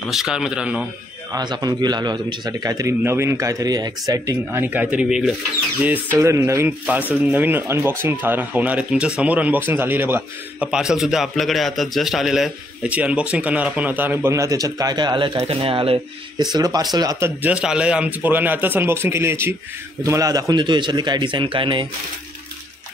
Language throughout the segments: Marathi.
नमस्कार मित्रांनो, आज आपण घेऊन आलो आहे तुमच्यासाठी काहीतरी नवीन, काहीतरी एक्साइटिंग आणि काहीतरी वेगळं. जे सगळं नवीन पार्सल, नवीन अनबॉक्सिंग होणार आहे. तुमच्या समोर अनबॉक्सिंग झालेली आहे बघा. हा पार्सलसुद्धा आपल्याकडे आता जस्ट आलेलं आहे. याची अनबॉक्सिंग करणार आपण आता आणि बघणार त्याच्यात काय काय आलं आहे, काय काय नाही आलं आहे. हे सगळं पार्सल आता जस्ट आलं आहे. आमच्या पोराने आताच अनबॉक्सिंग केली याची. मी तुम्हाला दाखवून देतो याच्यातली काय डिझाईन काय नाही,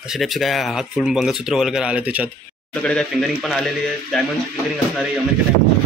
अशा टाईपचे काय हात फुल मंगळसूत्र वगैरे आलं त्याच्यात. आपल्याकडे काय फिंगरिंग पण आलेली आहे. डायमंडची फिंगरिंग असणार आहे, अमेरिकन डायमंड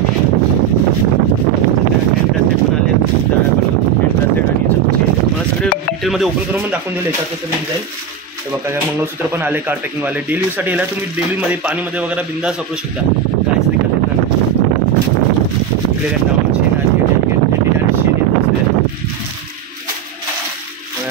पण आले आणि तुम्हाला सगळे डिटेलमध्ये ओपन करून पण दाखवून दिले याच्यात सगळे डिझाईन. तर बघा काय मंगळसूत्र पण आले, कार्ड पॅकिंगवाले. डेली यूजसाठी याला तुम्ही डेलीमध्ये पाणीमध्ये वगैरे बिंदास वापरू शकता, काहीच दिक्कत येत नाही. इकडे काय डाऊन चेन आली, चेन येत असते.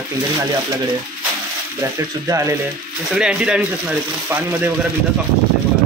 फिंगरिंग आली आपल्याकडे, ब्रॅसलेटसुद्धा आलेले आहे. हे सगळे अँटी डॅमेज असणार आहे, तुम्ही पाणीमध्ये वगैरे बिंदास वापरू शकता. बघा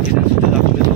डिझाईनसुद्धा दाखवून देतो.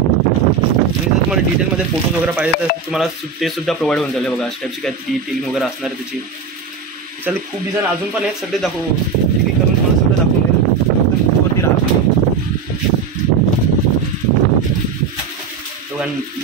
आणि जर तुम्हाला डिटेलमध्ये फोटोज वगैरे पाहिजे तर तुम्हाला ते सुद्धा प्रोव्हाइड होऊन झाले. बघा अशा टाईपची काय डिटेलिंग वगैरे असणार आहे त्याची. त्याच्यातले खूप डिझाईन अजून पण आहेत, सगळे करून तुम्हाला सगळं दाखवून देईल. वरती राहतो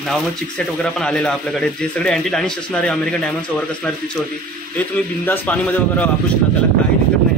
नॉर्मल चिकसेट वगैरे पण आलेलं आहे आपल्याकडे. जे सगळे अँटी डॅनिश असणारे, अमेरिकन डायमंडचं वर्क असणार त्याच्यावरती, ते तुम्ही बिंदास पाणीमध्ये वगैरे वापरू शकता, त्याला काही दिक्कत नाही.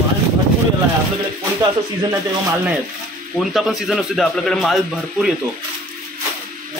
माल भरपूर येला आहे आपल्याकडे. कोणता असं सीझन नाही तेव्हा माल नाही येत. कोणता पण सीझन असू द्या आपल्याकडे माल भरपूर येतो.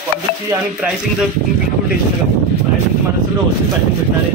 क्वालिटी आणि प्राइसिंग तर बिलकुल टेन्शन नका. प्राइसिंग तुम्हाला सगळं होलसेल प्राइसिंग भेटणार आहे.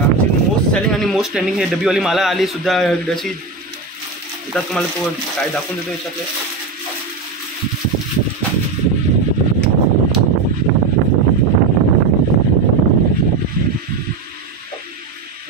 आमची मोस्ट सेलिंग आणि मोस्ट ट्रेंडिंग हे डबीवाली माला आली सुद्धा अशी. आता तुम्हाला तो काय दाखवून देतो याच्यातले.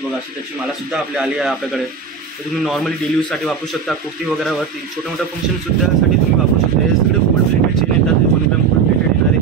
बघा अशी त्याची माला सुद्धा आपली आली आहे आपल्याकडे. तर तुम्ही नॉर्मली डेली यूजसाठी वापरू शकता. कुर्ती वगैरेवरती छोट्या मोठ्या फंक्शनसुद्धासाठी तुम्ही वापरू शकता. हे सगळे गोल्ड प्लेटेड चेन येतात, 1 ग्रॅम गोल्ड प्लेटेड येणारे.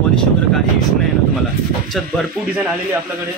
पॉलिश वगैरे काही इश्यू नाही आहे ना तुम्हाला. त्याच्यात भरपूर डिझाईन आलेली आहे आपल्याकडे.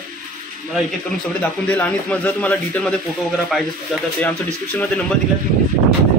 मला एक एक करून सगळे दाखवून देईल. आणि जर तुम्हाला डिटेलमध्ये फोटो वगैरे पाहिजे सुद्धा तर ते आमच्या डिस्क्रिप्शनमध्ये नंबर दिला, तुम्ही डिस्क्रिप्शनमध्ये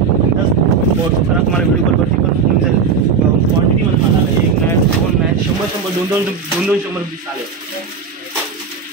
करा. तुम्हाला व्हिडिओ कॉलवरती पण होऊन जाईल. क्वांटिटीमध्ये मला 1 नाही, 2 नाही, 100 200 पीस आले.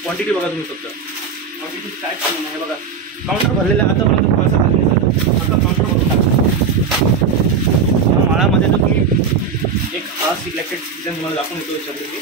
क्वांटिटी बघा तुम्ही फक्त. क्वांटिटी काय आहे बघा. काउंटर भरलेलं आहे आतापर्यंत. पैसा खाली आता काउंटर भरून टाकतो. या माळामध्ये तर तुम्ही एक हा सिलेक्टेड डिझाईन तुम्हाला दाखवून येतो याच्यामध्ये.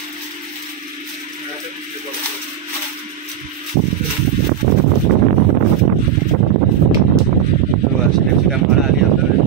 काय माळा आली आपल्याकडे.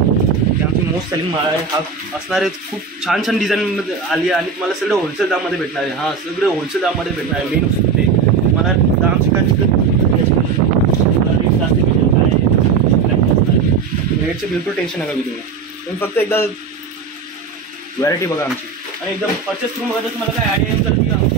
ती आमची मोस्ट सेलिंग माळा आहे. हा असणारे खूप छान छान डिझाईनमध्ये आली आहे आणि तुम्हाला सगळं होलसेल दाममध्ये भेटणार आहे. हा सगळं होलसेल दाममध्ये भेटणार आहे. मेन ते तुम्हाला दामची काय दिक्कत, रेट जास्त भेटेल काय रेटचे बिलकुल टेन्शन नका घेऊ तुम्ही फक्त एकदा व्हॅरायटी बघा आमची आणि एकदम परचेस करून बघा. तर तुम्हाला काय आयडिया येईल तर तुम्हाला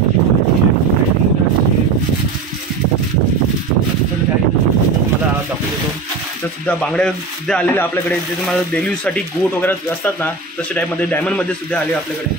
दाखवून देतो. सुद्धा बांगड्या सुद्धा आलेल्या आपल्याकडे, जे तुम्हाला डेली यूजसाठी गोट वगैरे असतात ना तशा टाईपमध्ये डायमंडमध्ये सुद्धा आले आपल्याकडे.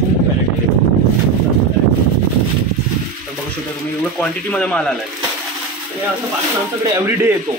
खूप व्हॅरायटी तर बघू शकता तुम्ही. एवढं क्वांटिटीमध्ये माल आला आहे. असं पार्सल आमच्याकडे एव्हरीडे येतो.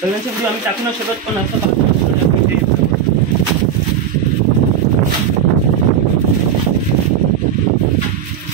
सगळ्यांच्या व्हिडिओ आम्ही टाकू नाही शकत, पण असं पार्सल एव्हरीडे येतं.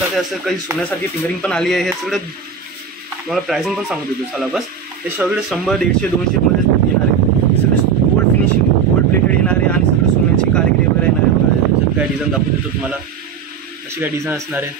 तर असं काही सोन्यासारखी फिंगरिंग पण आली आहे. हे सगळं तुम्हाला प्राइसिंग पण सांगू देतो चला बस. हे सगळे 100, 150, 200मध्ये येणार आहे. हे सगळे गोल्ड फिनिशिंग, गोल्ड प्लेटेड येणार आहे आणि सगळं सोन्याची कारिगिरी वगैरे येणार आहे. बघा त्याच्यात काय डिझाईन दाखवून देतो तुम्हाला. अशी काय डिझाईन असणार आहे.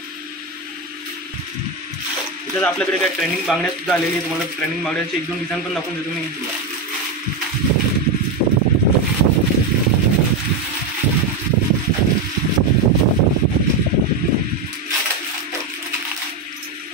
त्याच्यात आपल्याकडे काय ट्रेंडिंग बांगड्या सुद्धा आलेली आहे. तुम्हाला ट्रेंडिंग बांगड्याची 1-2 डिझाईन पण दाखवून देतो मी तुला.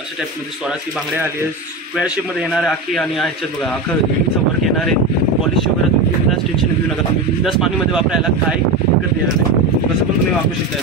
अशा टाईपमध्ये स्वराची बांगड्या आली आहे. स्क्वेअर शेपमध्ये येणार आहे आखी. आणि ह्याच्यात बघा अख्खं हेडीचं वर्क येणार आहे. पॉलिश वगैरे तुम्ही बिंदास टेन्शन घेऊ नका. तुम्ही बिंदास पाणीमध्ये वापरायला काही दिक्कत येणार नाही. कसं पण तुम्ही वापरू शकता.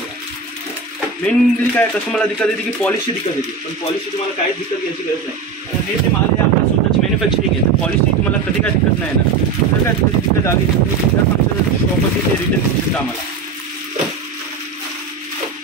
मेनली काय कस्टमरला दिक्कत येते की पॉलिशची दिक्कत येते, पण पॉलिशची तुम्हाला काहीच दिक्कत याची गरज नाही. कारण हे माल हे आपल्या स्वतःची मॅन्युफॅक्चरिंग आहे. तर पॉलिशची तुम्हाला कधी काय दिक्कत नाही ना. जर काय दिक्कत आली तर तुम्ही बिंदास आमच्या प्रॉपर्टी ते रिटर्न करू शकता आम्हाला.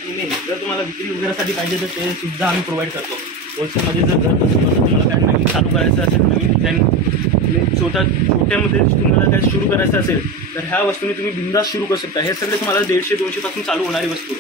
नाही जर तुम्हाला विक्री वगैरेसाठी पाहिजे तर ते सुद्धा आम्ही प्रोव्हाइड करतो. होलसेलमध्ये जर घर बसून तुम्हाला काय नवीन चालू करायचं असेल, नवीन डिझाईन छोट्यामध्ये तुम्हाला काय सुरू करायचं असेल तर ह्या वस्तूंनी तुम्ही बिंदास सुरू करू शकता. हे सगळे तुम्हाला 150-200 पासून चालू होणारी वस्तू.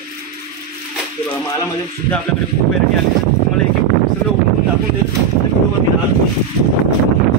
मालामध्ये सुद्धा आपल्याकडे खूप व्हॅरायटी आली आहे. तुम्हाला एक सगळं दाखवून देईल. व्हिडिओवरती आज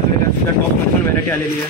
सगळे काय सुद्धा टॉपमध्ये पण व्हरायटी आलेली आहे.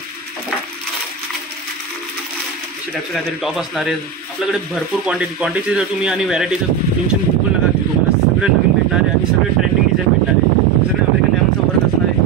असे टाईपचे काहीतरी टॉप असणार आहे आपल्याकडे भरपूर क्वांटिटी जर तुम्ही आणि व्हरायटीचं टेन्शन बिलकुल नका घेऊ. तुम्हाला सगळं नवीन भेटणार आहे आणि सगळे ट्रेंडिंग डिझाईन भेटणार आहे. सगळे अमेरिकन डायमंडचा वर्क असणार आहे.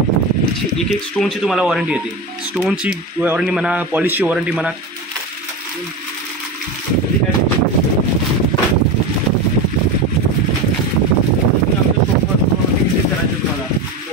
याची एक स्टोनची तुम्हाला वॉरंटी येते. स्टोनची वॉरंटी म्हणा, पॉलिशची वॉरंटी म्हणा.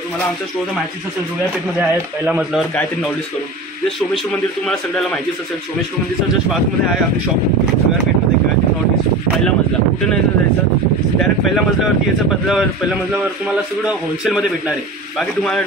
तुम्हाला आमच्या स्टोअरचं माहितीच असेल. जुन्या पेठमध्ये आहेत पहिल्या मजल्यावर गायत्री नॉलेज करून. जे सोमेश्वर मंदिर तुम्हाला सगळ्याला माहितीच असेल. सोमेश्वर मंदिरचं जस्ट बाजूमध्ये आहे आपली शॉप जुन्या पेठमध्ये गायत्री नॉलेज पहिला मजला. कुठे नाही जायचं, डायरेक्ट पहिल्या मजल्यावरती यायचं. पहिल्या मजल्यावर तुम्हाला सगळं होलसेलमध्ये भेटणार आहे. बाकी तुम्हाला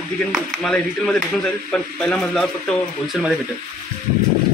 रिटेलमध्ये भेटून जाईल, पण पहिल्या मजल्यावर फक्त होलसेलमध्ये भेटेल.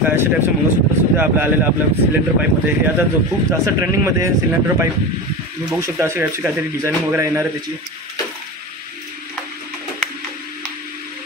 काय अशा टाईपचं मंगळसूत्रसुद्धा आपलं आलेलं आपलं सिलेंडर पाईपमध्ये. हे आता जो खूप जास्त ट्रेंडिंगमध्ये आहे सिलेंडर पाईप. तुम्ही बघू शकता अशा टाईपची काहीतरी डिझाईनिंग वगैरे येणार आहे त्याची.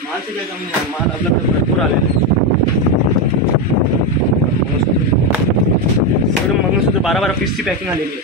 मालचे काय कमी नाही, माल आपल्याकडे भरपूर आलेला आहे. सगळं मंगळसूत्र 12-12 पीसची पॅकिंग आलेली आहे.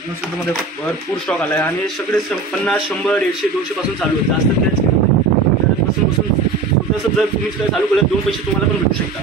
मंगळसूत्रमध्ये भरपूर स्टॉक आला आहे आणि सगळे 50, 100, 150, 200 पासून चालू आहे. जास्त त्याच घरापासून स्वतःच जर तुम्ही काय चालू केलं 2 पैसे तुम्हाला पण भेटू शकता.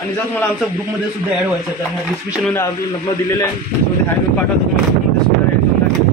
आणि जर तुम्हाला आमच्या ग्रुपमध्ये सुद्धा ॲड व्हायचं आहे तर डिस्क्रिप्शनमध्ये आपलं नंबर दिलेलं आहे. त्याच्यामध्ये हाय मी पाठवतो तुम्हाला. ग्रुपमध्ये सुद्धा ॲड करून टाकेल.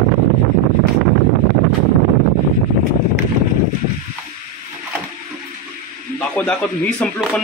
दाखवत मी संपलो पण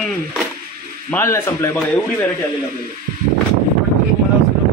माल नाही संपलाय. बघा एवढी व्हरायटी आलेली आपल्याला. पण तुम्ही मला सगळं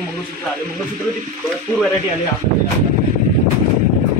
मंगळसूत्र आले. मंगळसूत्रची भरपूर व्हरायटी आली आपल्याला.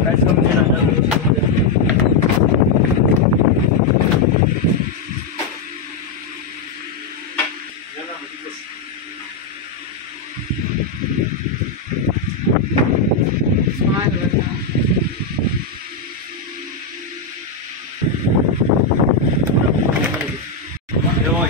काहीच कमी नाही लागणार मंगळसूत्रमध्ये.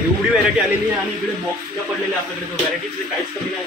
एवढी व्हरायटी आलेली आहे आणि इकडे बॉक्स सुद्धा पडलेले आपल्याकडे. व्हरायटीचे काहीच कमी नाही.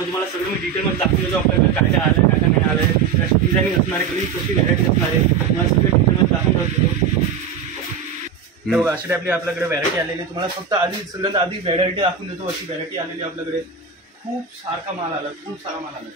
तुम्हाला सगळं मी डिटेलमध्ये दाखवून देतो आपल्याकडे काय काय आलं, काय काय नाही आलं, कशी डिझाईनिंग असणार आहे, कशी व्हरायटी असणार आहे, तुम्हाला सगळं डिटेलमध्ये दाखवून देतो. बघा अशा टाईपली आपल्याकडे व्हरायटी आलेली. तुम्हाला फक्त सगळ्यात आधी व्हरायटी दाखवून देतो. अशी व्हरायटी आलेली आपल्याकडे. खूप सारखा माल आला, खूप सारा माल आला.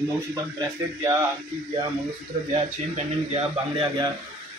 नऊशिका ब्रेसलेट घ्या, अंगठी घ्या, मंगळसूत्र घ्या, चेन पेंडंट घ्या, बांगड्या घ्या,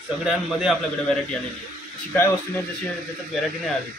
सगळ्यांमध्ये आपल्याकडे व्हरायटी आलेली आहे. अशी काय वस्तू नाही ज्याच्यात व्हरायटी नाही आली.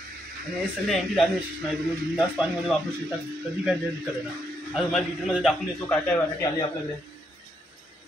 आणि हे सगळे अँटी डॅमेज नाही. तुम्ही बिंदास पाणीमध्ये वापरू शकता. कधी काय दिक्कत आहे ना. आज तुम्हाला डिटेलमध्ये दाखवून देतो काय काय व्हरायटी आली आपल्याकडे.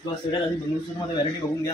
किंवा सगळ्यात आधी मंगळसूत्रमध्ये व्हरायटी बघून घ्या.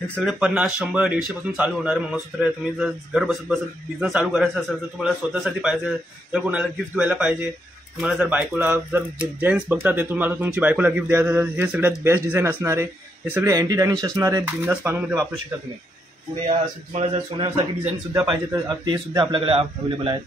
हे सगळे 50, 100, 150 पासून चालू होणारे मंगळसूत्र आहे. तुम्ही जर घर बसत बिझनेस चालू करायचा असेल तर तुम्हाला स्वतःसाठी पाहिजे, तर कोणाला गिफ्ट द्यायला पाहिजे, तुम्हाला जर बायकोला, जर जेंट्स बघतात ते तुम्हाला तुमची बायकोला गिफ्ट द्यायचं, हे सगळ्यात बेस्ट डिझाईन असणार आहे. हे सगळे अँटी डॅमेज असणार आहे. बिंदास पाणूमध्ये वापरू शकता तुम्ही. पुढे असं तुम्हाला जर सोन्यासारखी डिझाईन सुद्धा पाहिजे तर ते सुद्धा आपल्याकडे अवेलेबल आहेत.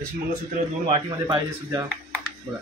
जशी मंगळसूत्र 2 वाटीमध्ये पाहिजे सुद्धा बघा,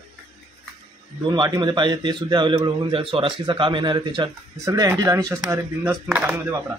2 वाटीमध्ये पाहिजे ते सुद्धा अवेलेबल होऊन जाईल. स्वरास्कीचं काम येणार आहे त्याच्यात. हे सगळे अँटी डॅमेज असणार आहे. बिंदास तुम्ही पाणीमध्ये वापरा.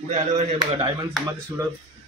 पुढे आल्यावर हे बघा डायमंडमध्ये सुद्धा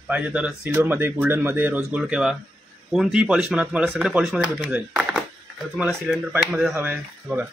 पाहिजे तर सिल्वरमध्ये, गोल्डनमध्ये, रोज गोल्ड किंवा कोणतीही पॉलिश म्हणा तुम्हाला सगळे पॉलिशमध्ये भेटून जाईल. तर तुम्हाला सिलेंडर पाईपमध्ये हवं आहे बघा.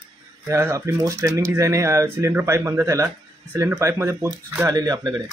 हे आपली मोस्ट ट्रेंडिंग डिझाईन आहे. सिलेंडर पाईप म्हणतात त्याला. सिलेंडर पाईपमध्ये पोतसुद्धा आलेली आहे आपल्याकडे.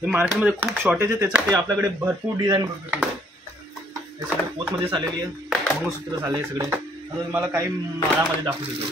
ते मार्केटमध्ये खूप शॉर्टेज आहे त्याचं. ते आपल्याकडे भरपूर डिझाईन भेटून जाईल. हे सगळे पोतमध्येच आलेली आहे. मंगळसूत्र झाले सगळे. आता मला काही माळामध्ये दाखवू देतो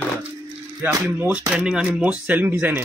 बघा. हे आपली मोस्ट ट्रेंडिंग आणि मोस्ट सेलिंग डिझाईन आहे.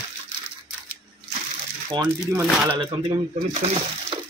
क्वांटिटीमध्ये माल आला. कमीत कमी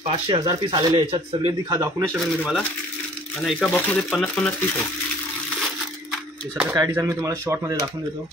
500-1000 पीस आलेले आहे. याच्यात सगळे दाखवू नाही शकेल मी तुम्हाला. आणि एका बॉक्समध्ये 50-50 पीस आहे. त्याच्यात काय डिझाईन मी तुम्हाला शॉर्टमध्ये दाखवून देतो.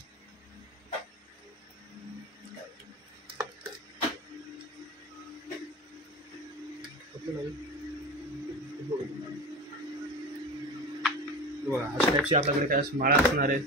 बघा अशा टाईपची आपल्याकडे काय माळा असणार आहे.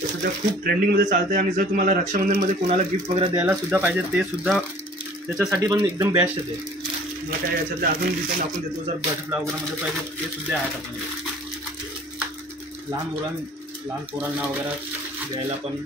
ते सध्या खूप ट्रेंडिंगमध्ये चालतं आहे. आणि जर तुम्हाला रक्षाबंधनमध्ये कोणाला गिफ्ट वगैरे द्यायला सुद्धा पाहिजे ते सुद्धा त्याच्यासाठी पण एकदम बेस्ट येते. मग काय याच्यातले अजून डिझाईन आपण देतो. जर बटरफ्लाय वगैरेमध्ये पाहिजे ते सुद्धा आहेत आपल्याकडे. लहान पोरांना वगैरे द्यायला पण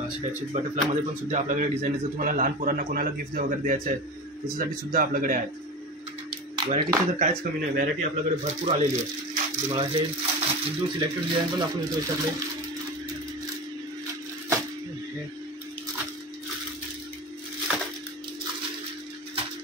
अशा टाईपची बटरफ्लायमध्ये पण सुद्धा आपल्याकडे डिझाईन आहे. जर तुम्हाला लहान पोरांना कोणाला गिफ्ट वगैरे द्यायचं आहे त्याच्यासाठी सुद्धा आपल्याकडे आहेत. व्हरायटीचं तर काहीच कमी नाही, व्हरायटी आपल्याकडे भरपूर आलेली आहे. तुम्हाला हे एकदम सिलेक्टेड डिझाईन पण आपण येतो याच्यातले.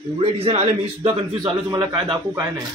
एवढे डिझाईन आले, मी सुद्धा कन्फ्यूज झालो तुम्हाला काय दाखवू काय नाही.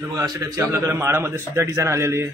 तर बघा अशा टाईपची आपल्याकडे माळामध्ये सुद्धा डिझाईन आलेली आहे.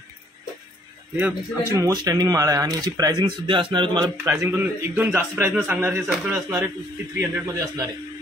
हे आमची मोस्ट ट्रेंडिंग माळ आहे आणि याची प्राइसिंग सुद्धा असणार आहे. तुम्हाला प्राइसिंग पण एकदम जास्त प्राइसनं सांगणार. हे सगळं असणार आहे 250-300 मध्ये असणार आहे.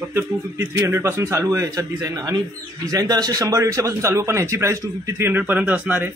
फक्त 250-300 पासून चालू आहे याच्यात डिझाईन. आणि डिझाईन तर असे 100-150 पासून चालू आहे, पण याची प्राइस 250-300 पर्यंत असणार आहे.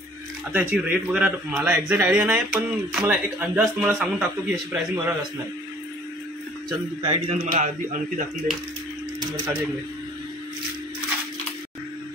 आता याची रेट वगैरे मला एक्झॅक्ट आयडिया नाही, पण तुम्हाला एक अंदाज तुम्हाला सांगून टाकतो की याची प्राइसिंग वगैरे असणार आहे. चल काय डिझाईन तुम्हाला आणखी दाखवून देईल साडेकडे.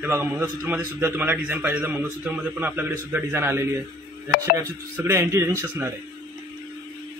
हे बघा मंगळसूत्रमध्ये सुद्धा तुम्हाला डिझाईन पाहिजे तर मंगळसूत्रमध्ये पण आपल्याकडे सुद्धा डिझाईन आलेली आहे. त्याचे सगळे अँटी रेंज असणार आहे.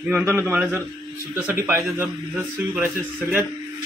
मी म्हणतो ना तुम्हाला जर स्वतःसाठी पाहिजे, जर बिझनेस सुरू करायचे, सगळ्यात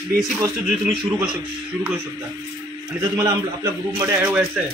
बेसिक वस्तू जी तुम्ही सुरू करू शकता. आणि जर तुम्हाला आपल्या ग्रुपमध्ये ॲड व्हायचं आहे,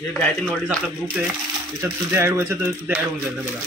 हे गायत्री नॉलेज आपला ग्रुप आहे, त्याच्यात सुद्धा ॲड व्हायचं तर सुद्धा ॲड होऊन जाईल. बघा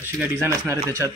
अशी काय डिझाईन असणार आहे त्याच्यात.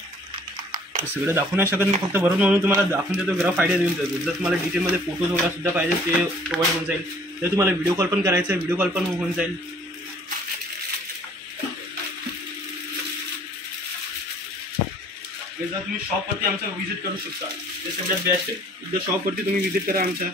ते सगळं दाखवू नाही शकत मी, फक्त बरोबर म्हणून तुम्हाला दाखवून देतो, ग्राफ आयडिया देऊन देतो. जर तुम्हाला डिटेलमध्ये फोटोज वगैरे सुद्धा पाहिजे ते प्रोव्हाइड होऊन जाईल. तर तुम्हाला व्हिडिओ कॉल पण करायचं आहे, व्हिडिओ कॉल पण होऊन जाईल. जर तुम्ही शॉपवरती आमचा व्हिजिट करू शकता, ते सगळ्यात बेस्ट आहे. एकदा शॉपवरती तुम्ही व्हिजिट करा आमच्या,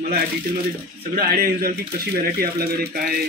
मला डिटेलमध्ये सगळं आयडिया येऊन जाईल की कशी व्हरायटी आपल्याकडे काय आहे.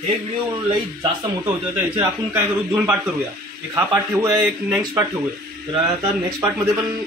हे व्हिडिओ लई जास्त मोठं होतं, तर याचे आपण काय करू, 2 पार्ट करूया. एक हा पार्ट ठेवूया, एक नेक्स्ट पार्ट ठेवूया. तर आता नेक्स्ट पार्टमध्ये पण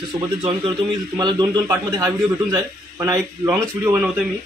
सोबतच जॉईन करतो मी. तुम्हाला 2 पार्टमध्ये हा व्हिडिओ भेटून जाईल, पण हा एक लॉंगच व्हिडिओ बनवतोय मी.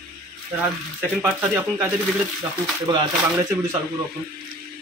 तर हा सेकंड पार्टसाठी आपण काहीतरी वेगळं दाखवू. हे बघा आता बांगड्याचा व्हिडिओ चालू करू आपण.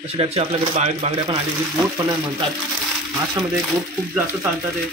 अशा टाईपचे आपल्याकडे बांगड्या पण आलेली, गोट पण म्हणतात महाराष्ट्रामध्ये, गोट खूप जास्त चालतात. ते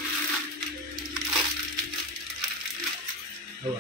बघा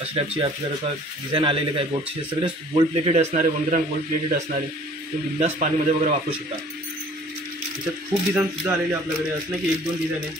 अशा टाईपची आपल्याकडे डिझाईन आलेले काय गोटचे, सगळे गोल्ड प्लेटेड असणारे, 1 ग्राम गोल्ड प्लेटेड असणारे. तुम्ही बिंदास पाणीमध्ये वगैरे वापरू शकता. त्याच्यात खूप डिझाईन सुद्धा आलेले आपल्याकडे. असं नाही की 1-2 डिझाईन आहे.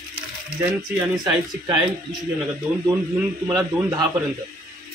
डिझाईनची आणि साईजची काय इश्यू घेऊ नका. 2 घेऊन तुम्हाला 2-10 पर्यंत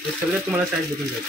हे सगळ्यात तुम्हाला साईज भेटून जाईल.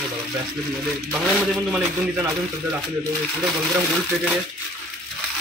बघा ब्रॅसलेटमध्ये बांगड्यांमध्ये पण तुम्हाला 1-2 डिझाईन अजून सध्या दाखवून देतो. सगळं 1 ग्राम गोल्ड प्लेटेड आहे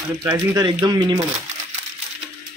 आणि प्राइसिंग तर एकदम मिनिमम आहे.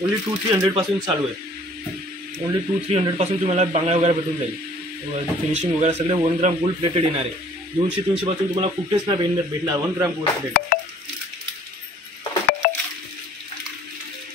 ओन्ली 200-300 पासून चालू आहे. ओन्ली 200-300 पासून तुम्हाला बांगड्या वगैरे भेटून जाईल. फिनिशिंग वगैरे सगळे 1 ग्राम गोल्ड प्लेटेड येणार आहे. 200-300 पासून तुम्हाला कुठेच नाही भेटणार 1 ग्राम गोल्ड प्लेटेड.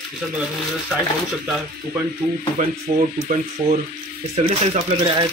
त्याच्यात बघा तुम्ही साईज बघू शकता, 2.2, 2.4, 2.4 हे सगळे साईज आपल्याकडे आहेत.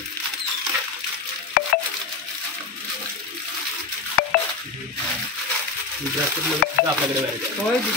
ब्रॅसलेटमध्ये सुद्धा आपल्याकडे व्हरायटी,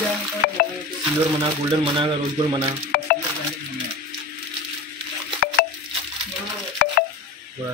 सिल्वर म्हणा, गोल्डन म्हणा, रोज गोल्ड म्हणा.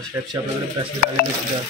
स्टेपचे आपल्याकडे ब्रॅसलेट आलेले सुद्धा.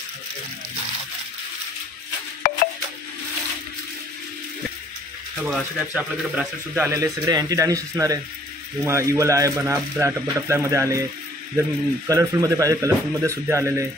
बघा अशा टाईपचे आपल्याकडे ब्रॅसलेट सुद्धा आलेले, सगळे अँटी डॅनिश असणार आहे. तुम्हाला इवल आहे, बना बटरफ्लायमध्ये आले. जर कलरफुलमध्ये पाहिजे कलरफुलमध्ये सुद्धा आलेले.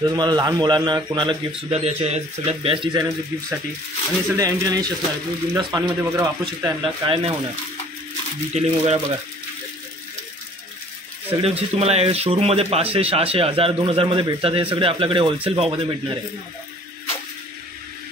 जर तुम्हाला लहान मुलांना कोणाला गिफ्टसुद्धा द्यायचे आहे, सगळ्यात बेस्ट डिझाईन आहे गिफ्टसाठी. आणि हे सगळे अँटी डॅनिश असणार आहे. तुम्ही बिंदास पाणीमध्ये वगैरे वापरू शकता. यांना काय नाही होणार. डिटेलिंग वगैरे बघा सगळे जे तुम्हाला शोरूममध्ये 500, 600, 1000, 2000 मध्ये भेटतात, हे सगळे आपल्याकडे होलसेल भावामध्ये भेटणार आहे.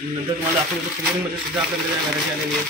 नंतर तुम्हाला दाखवतो फिंगरिंगमध्ये सुद्धा आपल्याकडे व्हरायटी आलेली आहे.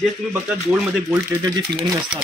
जे तुम्ही बघतात गोल्डमध्ये गोल्ड प्लेटेड जे फिंगरिंग असतात,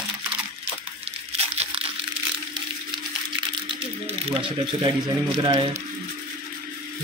अशा टाईपचे काय डिझायनिंग वगैरे आहे.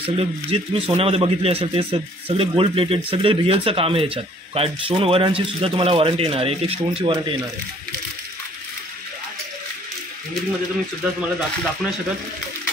सगळे जे तुम्ही सोन्यामध्ये बघितले असेल ते सगळे गोल्ड प्लेटेड, सगळे रिअलचं काम आहे. याच्यात काय स्टोन वरांची सुद्धा तुम्हाला वॉरंटी येणार आहे. एक स्टोनची वॉरंटी येणार आहे. फिंगरिंगमध्ये तुम्ही सुद्धा तुम्हाला दाखवू नाही शकत,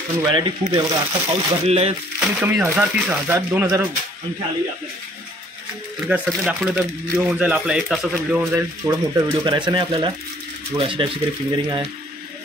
पण व्हरायटी खूप आहे. बघा आता पाऊस भरलेला आहे. कमी 1000 पीस, 1000-2000 अंकी आलेली आपल्याला. तर सगळं दाखवलं तर व्हिडिओ होऊन जाईल आपला. 1 तासाचा व्हिडिओ होऊन जाईल. थोडा मोठा व्हिडिओ करायचा नाही आपल्याला. बघा अशा टाईपची काही फिंगरिंग आहे.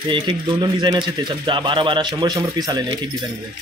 ते 1-1, 2-2 डिझाईनचे त्याच्यात 12-12, 100-100 पीस आलेले एक डिझाईनमध्ये.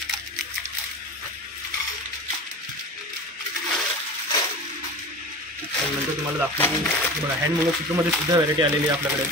नंतर तुम्हाला दाखवतो बघा हँड मंगळसूत्रमध्ये सुद्धा व्हरायटी आलेली आहे आपल्याकडे.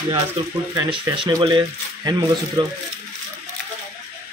हे आजकाल खूप फॅशनेबल आहे. हँड मंगळसूत्र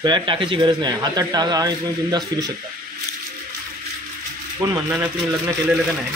गळ्यात टाकायची गरज नाही, हातात टाका आणि तुम्ही बिंदास फिरू शकता. कोण म्हणणार नाही तुम्ही लग्न केलेलं का नाही.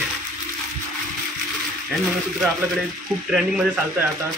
हँड मंगळसूत्र आपल्याकडे खूप ट्रेंडिंगमध्ये चालतं आहे आता.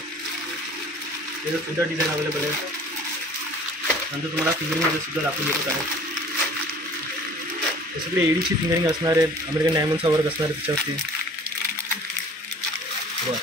त्याचं सुद्धा डिझाईन अवेलेबल आहे. नंतर तुम्हाला फिंगरिंगमध्ये सुद्धा दाखवून देत आहे. हे सगळे एडीची फिंगरिंग असणार आहे, अमेरिकन डायमंडचा वर्क असणार आहे त्याच्यावरती. बरं,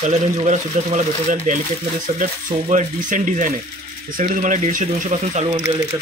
कलर रेंज वगैरे सुद्धा तुम्हाला भेटून जाईल. डेलिकेटमध्ये सगळ्यात सोबर डिसेंट डिझाईन आहे. हे सगळे तुम्हाला 150-200 पासून चालू होऊन जाईल. याच्यात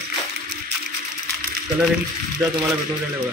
कलर रेंज सुद्धा तुम्हाला भेटून जाईल. बघा,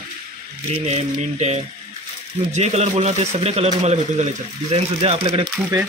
ग्रीन आहे, मिंट आहे, तुम्ही जे कलर बोलणार ते सगळे कलर तुम्हाला भेटून जाईल. याच्यात डिझाईनसुद्धा आपल्याकडे खूप आहे.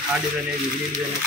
हा डिझाईन आहे, वेगळी डिझाईन आहे.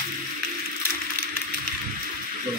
बघा,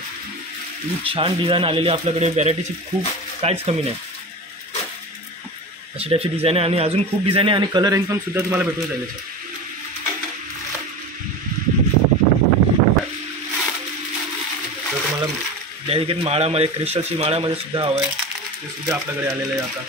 खूप छान डिझाईन आलेली आहे आपल्याकडे. व्हरायटीची खूप काहीच कमी नाही. अशा टाईपची डिझाईन आहे आणि अजून खूप डिझाईन आहे आणि कलर रेंज पण सुद्धा तुम्हाला भेटून जाईल. याच्यात तर तुम्हाला डेलिकेट माळामध्ये, क्रिस्टलची माळामध्ये सुद्धा हवं आहे, ते सुद्धा आपल्याकडे आलेलं आहे. आता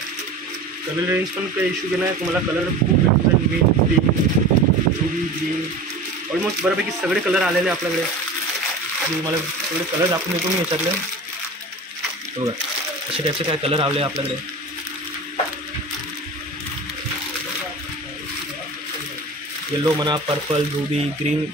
कलर रेंज पण काही इश्यू नाही. तुम्हाला कलर खूप भेटून जाईल. ग्रीन, रुबी, ग्रीन, ऑलमोस्ट बऱ्यापैकी सगळे कलर आलेले आपल्याकडे. आणि तुम्हाला सगळे कलर दाखवून देतो मी याच्यातले. बघा, असे टाईपचे काय कलर आले आपल्याकडे. येलो म्हणा, पर्पल, रुबी, ग्रीन,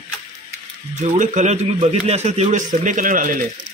जेवढे कलर तुम्ही बघितले असेल तेवढे सगळे कलर आलेले आहेत.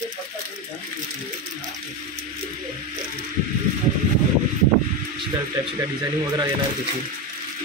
अशी टाईपची काय डिझायनिंग वगैरे येणार आहे. त्याची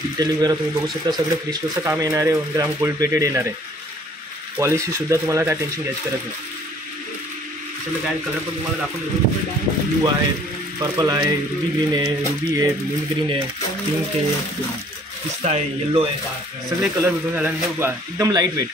डिटेलिंग वगैरे तुम्ही बघू शकता. सगळे क्रिस्टलचं काम येणार आहे. 1 ग्राम गोल्ड प्लेटेड येणार आहे. पॉलिसीसुद्धा तुम्हाला काय टेन्शन घ्यायची गरज नाही. त्याच्यामध्ये काय कलर पण तुम्हाला दाखवून देतो. ब्लू आहे, पर्पल आहे, रुबी ग्रीन आहे, रुबी आहे, मिंट ग्रीन आहे, पिंक आहे, पिस्ता आहे, येल्लो आहे, सगळे कलर भेटून झाले. आणि हे एकदम लाईट वेट,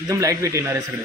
एकदम लाईट वेट येणार आहे सगळे.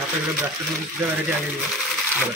आपल्याकडे ब्रॅसलेटमध्ये सुद्धा व्हरायटी आलेली आहे. बघा,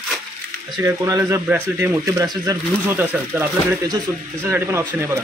असे काय कोणाला जर ब्रॅसलेट, हे मोठे ब्रॅसलेट जर लूज होत असेल तर आपल्याकडे त्याच्यासाठी पण ऑप्शन आहे. बघा,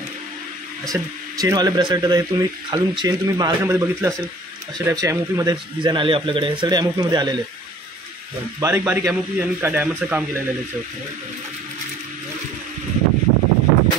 असे चेनवाले ब्रॅसलेट आहे. तुम्ही खालून चेन तुम्ही मार्केटमध्ये बघितलं असेल. अशा टाईपचे MOPमध्ये डिझाईन आले आपल्याकडे. हे सगळे MOPमध्ये आलेले आहेत. बारीक बारीक MOP आणि डायमंडचं काम केलेलं आहे त्याच्यावरती.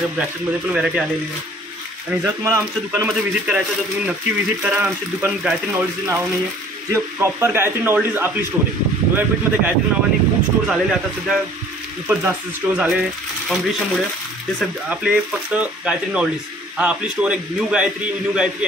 ब्रॅसलेटमध्ये पण व्हरायटी आलेली आहे. आणि जर तुम्हाला आमच्या दुकानामध्ये व्हिजिट करायचं तर तुम्ही नक्की व्हिजिट करा. आमचे दुकान गायत्री नॉलेजचं नाव नाही आहे, जे प्रॉपर गायत्री नॉलेज आपली स्टोर आहे. नोव्यापीठमध्ये गायत्री नावाने खूप स्टोर्स आलेले. आता सध्या खूपच जास्त स्टोर्स आले कॉम्पिटिशनमुळे. ते आपले फक्त गायत्री नॉलेज हा आपली स्टोर आहे. न्यू गायत्री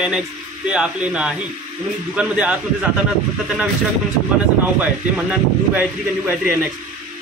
NX ते आपले नाही. तुम्ही दुकानमध्ये आतमध्ये जाताना फक्त त्यांना विचारा की तुमच्या दुकानाचं नाव काय. ते म्हणणार न्यू गायत्री NX.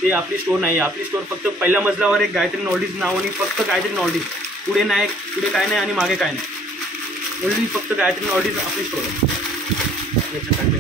ते आपली स्टोर नाही. आपली स्टोर फक्त पहिल्या मजल्यावर एक गायत्री नॉलेज नाव आणि फक्त गायत्री नॉलेज. पुढे नाही, पुढे काय नाही आणि मागे काय नाही. ओनली फक्त गायत्री नॉलेज आपली स्टोर आहे. याच्यासाठी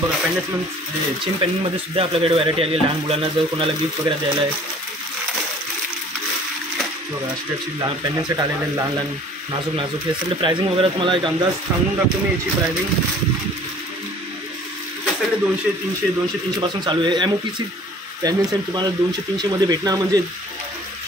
बघा, पेंडन्स म्हणजे चेन पेंडन्टमध्ये सुद्धा आपल्याकडे व्हरायटी आली. लहान मुलांना जर कोणाला गिफ्ट वगैरे द्यायला आहे. बघा, अशी त्याची लहान पेंडन्ट सेट आलेले लहान लहान नाजूक. हे सगळे प्राइसिंग वगैरे तुम्हाला एक अंदाज सांगून टाकतो मी. याची प्राइसिंग हे सगळे 200-300 पासून चालू आहे. MOPची पेंडन्ट सेट तुम्हाला 200-300 मध्ये भेटणार म्हणजे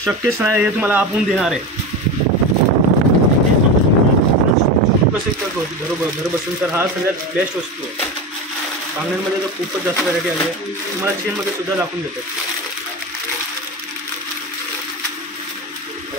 शक्यच नाही. हे तुम्हाला आपण देणार आहे. कसं घर बसून तर हा सगळ्यात बेस्ट वस्तू आहे. बांगड्यांमध्ये तर खूपच जास्त व्हरायटी आली आहे. तुम्हाला चेनमध्ये सुद्धा दाखवून देतो.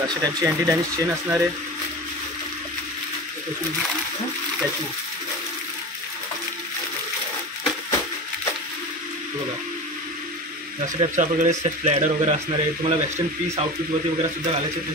अशा टाईपची अँटी डॅनिश चेन असणार आहे. त्याची बघा, अशा टाईपचं आपल्याकडे फ्लॅडर वगैरे असणार आहे. तुम्हाला वेस्टर्न पीस आउटफिटवरती वगैरे सुद्धा घालायचे ते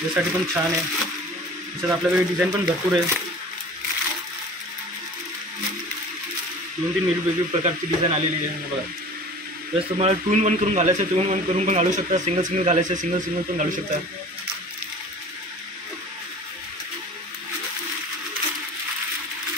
त्यासाठी पण छान आहे. त्याच्यात आपल्याकडे डिझाईन पण भरपूर आहे. 2-3 वेगवेगळी प्रकारची डिझाईन आलेली आहे. बघा, जर तुम्हाला 2 in 1 करून घालायचं 2 in 1 करून पण घालू शकता. सिंगल घालायचं सिंगल पण घालू शकता.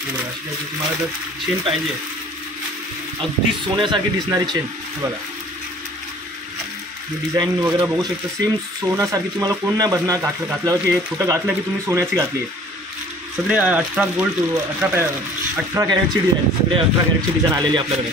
बघा, अशी तुम्हाला जर चेन पाहिजे अगदी सोन्यासारखी दिसणारी चेन. बघा, डिझाईन वगैरे बघू शकता. सेम सोन्यासारखी तुम्हाला कोण नाही भरणार. घातल्यावर की खोटं घातलं की तुम्ही सोन्याची घातली आहे. सगळे 18 कॅरेटची डिझाईन, सगळे 18 कॅरेटची डिझाईन आलेली आपल्याकडे.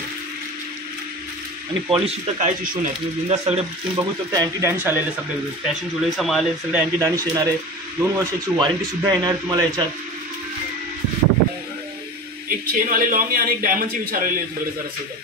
आणि पॉलिशची तर काहीच इश्यू नाही. तुम्ही बिंदास सगळे तुम्ही बघू शकता. अँटी डॅनिश आलेले सगळे फॅशन ज्वेलरीचा माल आहे. सगळे अँटी डॅनिश येणार आहे. 2 वर्षाची वॉरंटीसुद्धा येणार आहे तुम्हाला याच्यात. एक चेनवाले लॉंग आहे आणि एक डायमंडची विचारलेली आहे तुमच्याकडे जर असेल तर.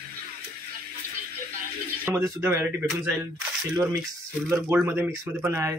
मध्ये सुद्धा व्हरायटी भेटून जाईल. सिल्वर मिक्स, सिल्वर गोल्डमध्ये मिक्समध्ये पण आहे,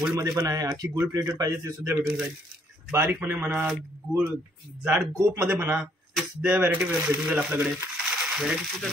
गोल्डमध्ये पण आहे. आखी गोल्ड प्लेटेड पाहिजे ते सुद्धा भेटून जाईल. बारीक मध्ये म्हणा, जाड गोपमध्ये म्हणा, ते सुद्धा व्हरायटी भेटून जाईल आपल्याकडे. व्हरायटी सुद्धा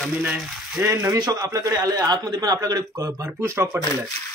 कमी नाही. हे नवीन स्टॉक आपल्याकडे आले. आतमध्ये पण आपल्याकडे भरपूर स्टॉक पडलेला आहे.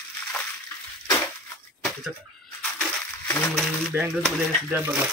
बँगल्समध्ये सुद्धा बघा,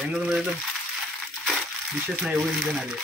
बँगल्समध्ये तर विशेष नाही, एवढे डिझाईन आले.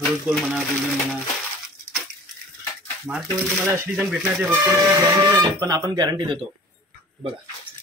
रोज गोल्ड म्हणा, गोल्डन म्हणा, मार्केटमध्ये तुम्हाला अशी डिझाईन भेटण्याची रोज गोल्डची गॅरंटी नाही, पण आपण गॅरंटी देतो. बघा,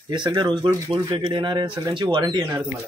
हे सगळे रोज गोल्ड प्लेटेड येणार आहे. सगळ्यांची वॉरंटी येणार आहे तुम्हाला.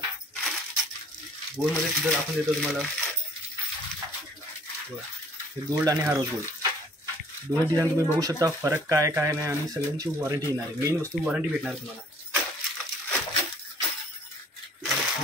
गोल्डमध्ये सुद्धा आपण देतो तुम्हाला. बघा, हे गोल्ड आणि हा रोज गोल्ड दोन्ही डिझाईन तुम्ही बघू शकता. फरक काय काय नाही, आणि सगळ्यांची वॉरंटी येणार आहे. मेन वस्तू वॉरंटी भेटणार तुम्हाला.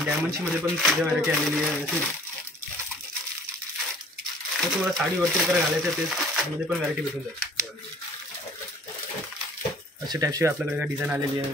डायमंडची मध्ये पण सुद्धा व्हरायटी आलेली आहे. तर तुम्हाला साडी वरती वगैरे घालायचं ते मध्ये पण व्हरायटी भेटून जाईल. अशा टाईपची आपल्याकडे काय डिझाईन आलेली आहे.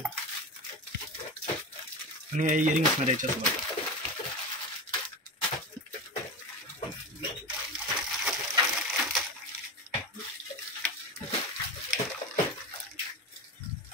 आणि इयरिंग्स मध्ये याच्यात तुम्हाला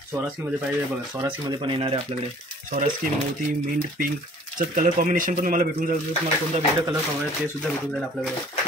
स्वरास्कीमध्ये पाहिजे. बघा, स्वरास्कीमध्ये पण येणार आहे आपल्याकडे. स्वरास्की, मोती, मिंट, पिंकचं कलर कॉम्बिनेशन पण तुम्हाला भेटून जाईल. तुम्हाला कोणता वेगळा कलर हवा आहे ते सुद्धा भेटून जाईल आपल्याकडे.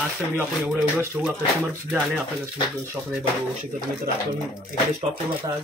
आजचा व्हिडिओ आपण एवढंच ठेवू. कस्टमर सुद्धा आले आपल्या कस्टमर शॉपमध्ये बघू शकता तुम्ही. तर आपण इकडे स्टॉप करू आता. आज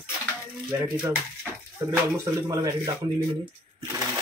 व्हरायटीचा सगळे ऑलमोस्ट सगळे तुम्हाला व्हरायटी दाखवून दिली मी.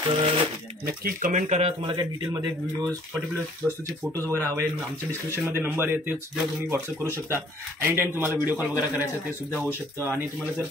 तर नक्की कमेंट करा तुम्हाला काय डिटेलमध्ये व्हिडिओज, पर्टिक्युलर वस्तूचे फोटोज वगैरे हवे. आमच्या डिस्क्रिप्शनमध्ये नंबर आहे, ते सुद्धा तुम्ही व्हॉट्सअप करू शकता. एनी टाईम तुम्हाला व्हिडिओ कॉल वगैरे करायचं ते सुद्धा होऊ शकतं. आणि तुम्हाला जर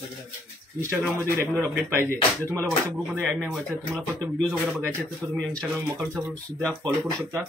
इंस्टाग्राममध्ये रेग्युलर अपडेट पाहिजे, जर तुम्हाला व्हॉट्सअप ग्रुपमध्ये ॲड नाही व्हायचं, तुम्हाला फक्त व्हिडिओज वगैरे बघायचे तर तुम्ही इंस्टाग्राम अकाउंटचा सुद्धा फॉलो करू शकता.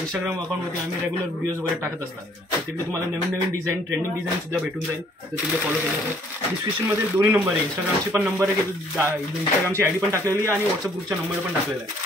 इंस्टाग्राम अकाउंटमध्ये आम्ही रेग्युलर व्हिडिओज वगैरे टाकत असतात. तर तिकडे तुम्हाला नवीन नवीन डिझाईन, ट्रेंडिंग डिझाईन सुद्धा भेटून जाईल. तर तिकडे फॉलो केलं. डिस्क्रिप्शनमध्ये दोन्ही नंबर आहे. इंस्टाग्रामची पण नंबर आहे, की इंस्टाग्रामची आयडी पण टाकलेली आहे आणि व्हॉट्सअप ग्रुपचा नंबर पण टाकलेला आहे.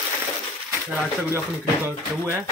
तर आजचा व्हिडिओ आपण इकडे ठेवूया.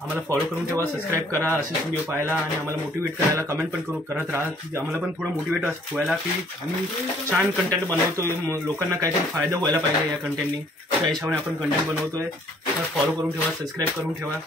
आम्हाला फॉलो करून ठेवा, सबस्क्राईब करा असेच व्हिडिओ पाहायला, आणि आम्हाला मोटिवेट करायला कमेंट पण करत राहा, की आम्हाला पण थोडं मोटिवेट व्हायला, की आम्ही छान कंटेंट बनवतोय, लोकांना काहीतरी फायदा व्हायला पाहिजे या कंटेंटनी. त्या हिशोबाने आपण कंटेंट बनवतोय. तर फॉलो करून ठेवा, सबस्क्राईब करून ठेवा.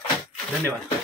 धन्यवाद.